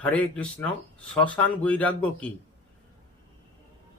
হরে কৃষ্ণ। শ্মশান বৈরাগ্য কি?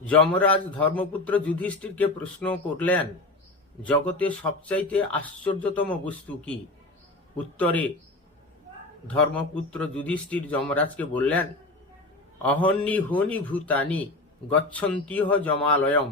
যমরাজ ধর্মপুত্র যুধিষ্ঠিরকে প্রশ্ন করলেন, জগতে সবচাইতে আশ্চর্যতম বস্তু কি? উত্তরে ধর্মপুত্র যুধিষ্ঠির যমরাজকে বললেন, অহন্যি হনি ভূতানি গচ্ছন্তিহ যমালয়ম।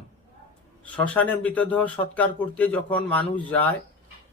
শ্মশানে মৃতদেহ সৎকার করতে যখন মানুষ যায়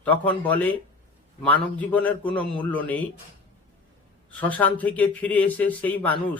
তখন বলে মানব জীবনের কোনো মূল্য নেই। শ্মশান থেকে ফিরে এসে সেই মানুষ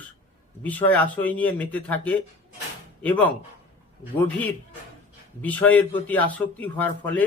বিষয় আশয় নিয়ে মেতে থাকে এবং গভীর বিষয়ের প্রতি আসক্তি হওয়ার ফলে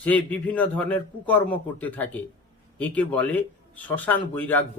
সে বিভিন্ন ধরনের কুকর্ম করতে থাকে। একে বলে শ্মশান বৈরাগ্য।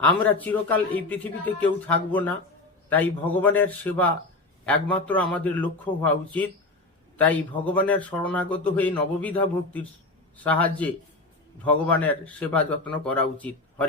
আমরা চিরকাল এই পৃথিবীতে কেউ থাকব না, তাই ভগবানের সেবা একমাত্র আমাদের লক্ষ্য হওয়া উচিত। তাই ভগবানের শরণাগত হয়ে নববিধা ভক্তির সাহায্যে ভগবানের সেবা যত্ন করা উচিত। হরে